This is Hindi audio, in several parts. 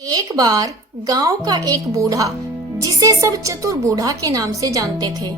एक बार गांव का एक बूढ़ा, जिसे सब चतुर बूढ़ा के नाम से जानते थे,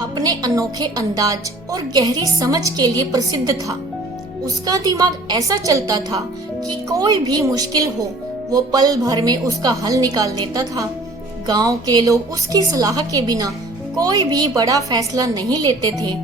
अपने अनोखे अंदाज और गहरी समझ के लिए प्रसिद्ध था। उसका दिमाग ऐसा चलता था कि कोई भी मुश्किल हो, वो पल भर में उसका हल निकाल देता था। गांव के लोग उसकी सलाह के बिना कोई भी बड़ा फैसला नहीं लेते थे।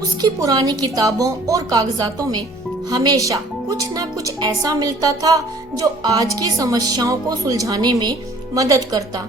उसकी पुरानी किताबों और कागजातों में हमेशा कुछ न कुछ ऐसा मिलता था जो आज की समस्याओं को सुलझाने में मदद करता।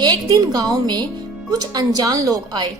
एक दिन गांव में कुछ अनजान लोग आए।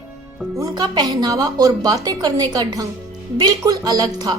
उनका पहनावा और बातें करने का ढंग बिल्कुल अलग था।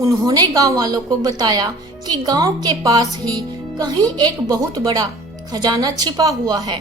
उन्होंने गांव वालों को बताया कि गांव के पास ही कहीं एक बहुत बड़ा खजाना छिपा हुआ है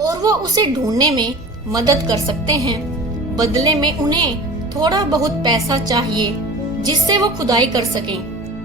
और वो उसे ढूंढने में मदद कर सकते हैं। बदले में उन्हें थोड़ा बहुत पैसा चाहिए जिससे वो खुदाई कर सकें।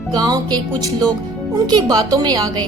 गांव के कुछ लोग उनकी बातों में आ गए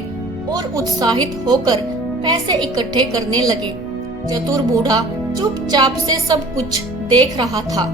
और उत्साहित होकर पैसे इकट्ठे करने लगे। चतुर बूढ़ा चुपचाप से सब कुछ देख रहा था।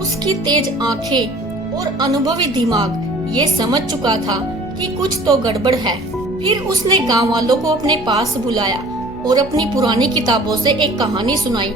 उसकी तेज आंखें और अनुभवी दिमाग ये समझ चुका था कि कुछ तो गड़बड़ है। फिर उसने गांव वालों को अपने पास बुलाया और अपनी पुरानी किताबों से एक कहानी सुनाई।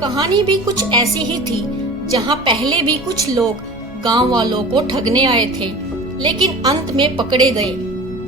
कहानी भी कुछ ऐसी ही थी, जहां पहले भी कुछ लोग गांव वालों को ठगने आए थे, लेकिन अंत में पकड़े गए।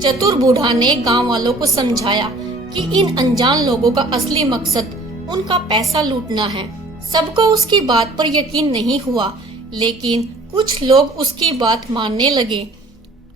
चतुर बूढ़ा ने गांव वालों को समझाया कि इन अनजान लोगों का असली मकसद उनका पैसा लूटना है। सबको उसकी बात पर यकीन नहीं हुआ, लेकिन कुछ लोग उसकी बात मानने लगे।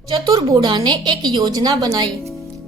चतुर बूढ़ा ने एक योजना बनाई।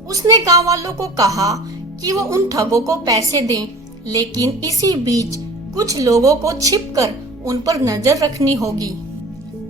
उसने गांव वालों को कहा कि वो उन ठगों को पैसे दें, लेकिन इसी बीच कुछ लोगों को छिपकर उन पर नजर रखनी होगी।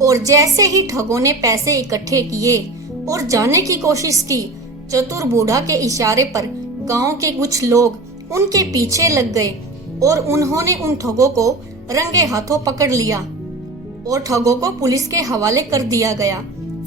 और जैसे ही ठगों ने पैसे इकट्ठे किए और जाने की कोशिश की, चतुर बूढ़ा के इशारे पर गांव के कुछ लोग उनके पीछे लग गए और उन्होंने उन ठगों को रंगे हाथों पकड़ लिया और ठगों को पुलिस के हवाले कर दिया गया।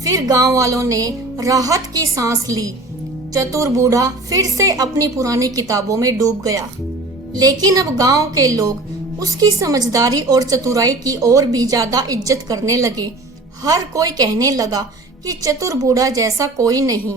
फिर गांव वालों ने राहत की सांस ली। चतुर बूढ़ा फिर से अपनी पुरानी किताबों में डूब गया, लेकिन अब गांव के लोग उसकी समझदारी और चतुराई की और भी ज्यादा इज्जत करने लगे। हर कोई कहने लगा कि चतुर बूढ़ा जैसा कोई नहीं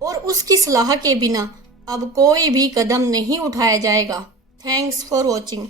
और उसकी सलाह के बिना अब कोई भी कदम नहीं उठाया जाएगा। Thanks for watching.